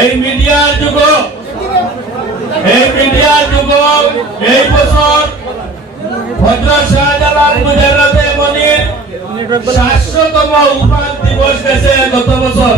এই মিডিয়ার যুগ এই বছর হযরত শাহজালাল মুজাররদে মনির ৭০০তম উফাত দিবস গেছে গত বছর।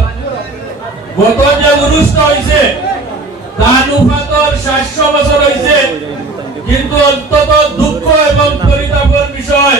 গত যে উরুসটা হইছে তার উফাতর ৭০০ বছর হইছে, কিন্তু অত্যন্ত দুঃখ এবং পরিতাপের বিষয়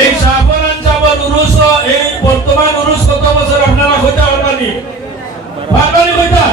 এই শাহপরান সাহেবের উরুস, এই বর্তমান উরুস কত বছর আপনারা হইতে পারবানি কইতা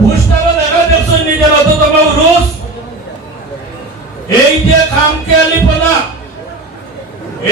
পুস্তারা দেখা দেখছেন নিজের অততম উরুস। এই যে খামখেয়ালি পনা,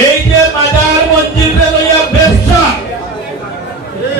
এই যে মাজার মসজিদে লইয়া ব্যবসা,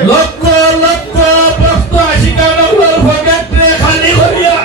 লক্ষ লক্ষ ভক্ত আশিকানগুলোর পকেটে খালি করিয়া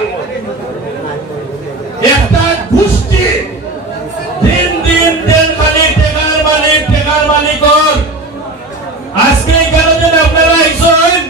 একটা গোষ্ঠী দিন দিন দিন খালি টেকার মালিকর। আজকে এখানে যেন আপনারা আইসেন,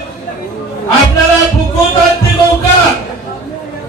আপনারা বুকুতান্ত্রিক নৌকা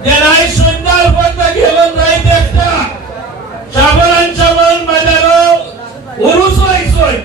জেলাই সন্ধ্যার পর থেকে এবং রাইতে একটা সাবরান বাজারও উরুস আইসেন,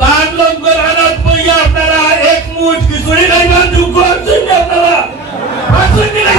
তার লঙ্গর আনাত বইয়া আপনারা এক মুঠ খিচুড়ি খাইবার যোগ্য হচ্ছেন আপনারা পাচ্ছেন না।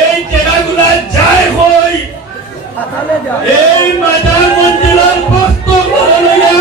এই জায়গাগুলা যায় হই এই মাজার মন্দিরের বস্ত করে লইয়া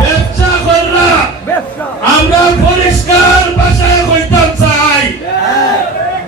ব্যবসা কররা আমরা পরিষ্কার ভাষায় কইতাম চাই,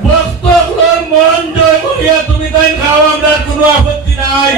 বস্তুগুলোর মন জয় করিয়া তুমি তাই খাও, আমরা কোনো আপত্তি নাই।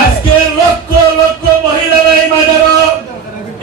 আজকে লক্ষ লক্ষ মহিলারা এই মাজারও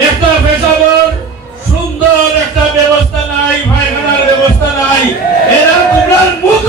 একটা পেশাবর সুন্দর একটা ব্যবস্থা নাই, পায়খানার ব্যবস্থা নাই, এরা তোমার মুখ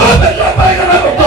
পায়খানা করতে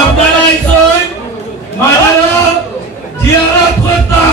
আপনারা মাজারও জিয়ারত করতা,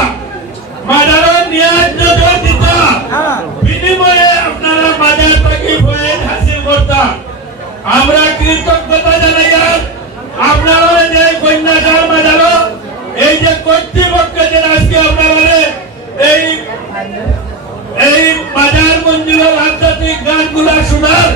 মাজারও নিয়াজ নজর দিতা, বিনিময়ে আপনারা মাজার থেকে ফয়েজ হাসিল করতা। আমরা কৃতজ্ঞতা জানাই আপনারা যে কন্যাসার মাজারও এই যে কর্তৃপক্ষ যে আজকে আপনারা এই মাজার মন্দিরের আধ্যাত্মিক গানগুলা শোনার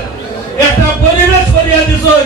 একটা পরিবেশ করিয়া দিছেন।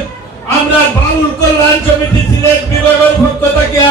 আমরা বাউল কল্যাণ সমিতি সিলেট বিভাগের পক্ষ থেকে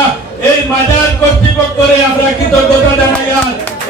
এই মাজার কর্তৃপক্ষরে আমরা কৃতজ্ঞতা জানাই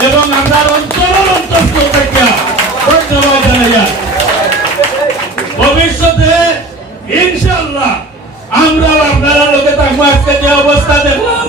এবং আপনার অন্তঃস্থ থেকে ধন্যবাদ জানাই। ভবিষ্যতে ইনশাআল্লাহ আমরা আপনারা লোকে থাকবো। আজকে যে অবস্থা দেখলাম,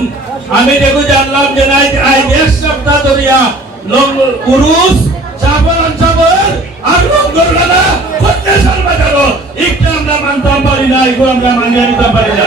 আমি দেখো জানলাম যে আজ ১ সপ্তাহ ধরিয়া উরুস শাহপরান সাহেবের আর লঙ্গরখানা কন্যাসার বাজারও একটু আমরা মানতাম পারি না, এগুলো আমরা মানিয়ে নিতে পারি না।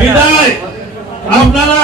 বিদায় আপনারা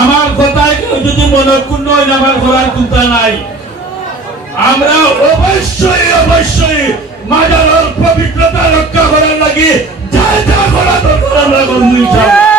আমার কথায় যদি মনক্ষুণ্ণ হয় না, আমার ঘোরার চিন্তা নাই। আমরা অবশ্যই মাজারের পবিত্রতা রক্ষা করার লাগি যা যা করা দরকার আমরা করব ইনশাআল্লাহ।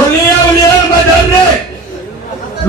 উলিয়ার মাজারে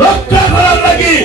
রক্ষা করার লাগি,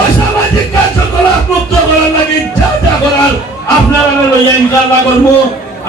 অসামাজিক কার্যকলাপ মুক্ত করার লাগি যা যা করার আপনারা লইয়া ইনশাআল্লাহ করব।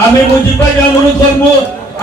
আমি মুজিব ভাইকে অনুরোধ করব,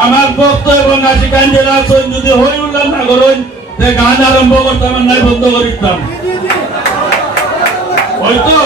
আমার ভক্ত এবং আশিকান যারা আছেন যদি হই উল্লাস না করেন যে গান আরম্ভ করতাম নাই, বন্ধ করে দিতাম হয়তো